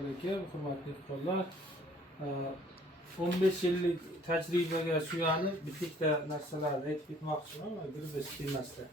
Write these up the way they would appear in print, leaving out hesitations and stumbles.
Aleyküm, hurmatli fuqarolar. 15 yillik tajribaga suyanib bitta narsalarni aytib ketmoqchiman, girbesit emasda.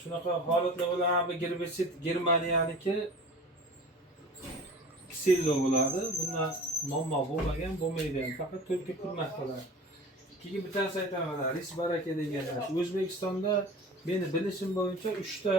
Shunaqa holatlar bo'ladi, girbesit Germaniyaniki kisello bo'ladi. Bundan muammo bo'lmagan, bo'lmaydi ham, faqat to'lka kurmak qiladi. Keyin bittasi aytaman, ris baraka degan narsa. O'zbekistonda meni bilishim bo'yicha 3 ta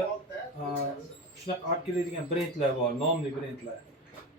shunaqa olib keladigan brendlar bor, nomli brendlar.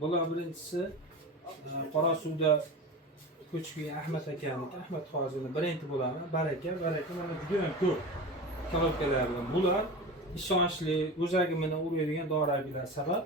Bular birinchisi Qorasuvda ko'chib kelgan Ahmad akaniki, Ahmad hozirni brendi bo'ladi. Baraka mana juda ham ko'p korobkalar bilan. Bular ishonchli, o'zagi bilan uradigan dorilar sabab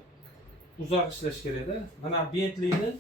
uzoq ishlash kerak-da. Mana Bentleyni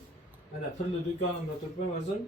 mana turli do'konimda turibman o'zim.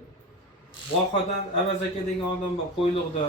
Vohadan Avaz aka degan odam bor, qo'yliqda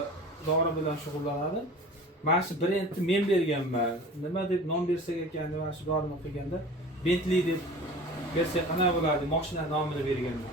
dori bilan shug'ullanadi. Mana shu brendni men berganman. Nima deb nom bersak ekan, mana shu dorini qilganda Bentley deb bersak qanaqa bo'ladi? Mashina nomini berganman.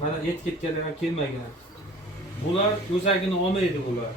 Mana etiketkalar ham kelmagan. Bular o'zagini olmaydi bular.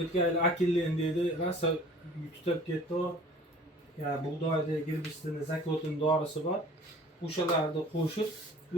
O'tgan yil akillen dedi, rosa tutib ketdi. Ya bug'doyda girbisini, zaklotini dorisi bor. O'shalarni qo'shib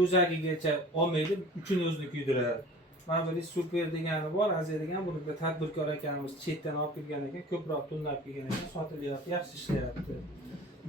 o'zagigacha olmaydi, uchun o'zini kuydiradi. Mana bir super degani bor, Aziz degan, buni bir tadbirkor akamiz chetdan olib kelgan ekan, ko'proq tunlab kelgan ekan, sotilyapti, yaxshi ishlayapti.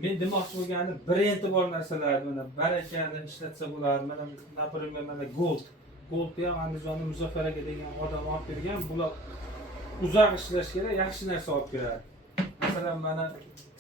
Men demoqchi bo'lganim, brendi bor narsalar, mana barakani ishlatsa bo'ladi. Mana например, mana Gold ham Andijonning Muzaffar aka degan odam olib bergan. Bular uzoq ishlash kerak, yaxshi narsa olib beradi. Masalan, mana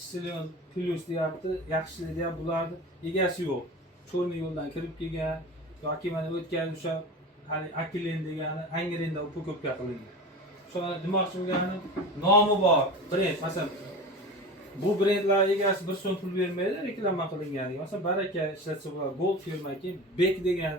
Xilion Plus deyapti, yaxshilik ham bularni egasi yo'q. Cho'lni yo'ldan kirib kelgan yoki mana o'tgan o'sha hali Akilen degani Angrenda upokopka qilingan. Shuni demoqchi bo'lganim, nomi bor brend. Masalan, bu brendlar egasi 1 so'm pul bermaydi, reklama qilingan. Masalan, baraka ishlatsa bo'ladi. Gold firmaki, Bek degan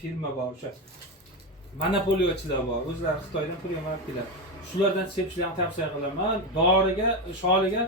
firma bor o'sha. Monopoliyachilar bor. O'zlari Xitoydan pul olib keladi. Shulardan sepishlarni tavsiya qilaman. Doriga, sholiga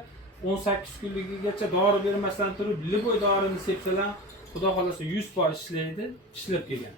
18 kunligigacha dori bermasdan turib, liboy dorini sepsalar, xudo xolasa 100% ishlaydi, ishlab kelgan.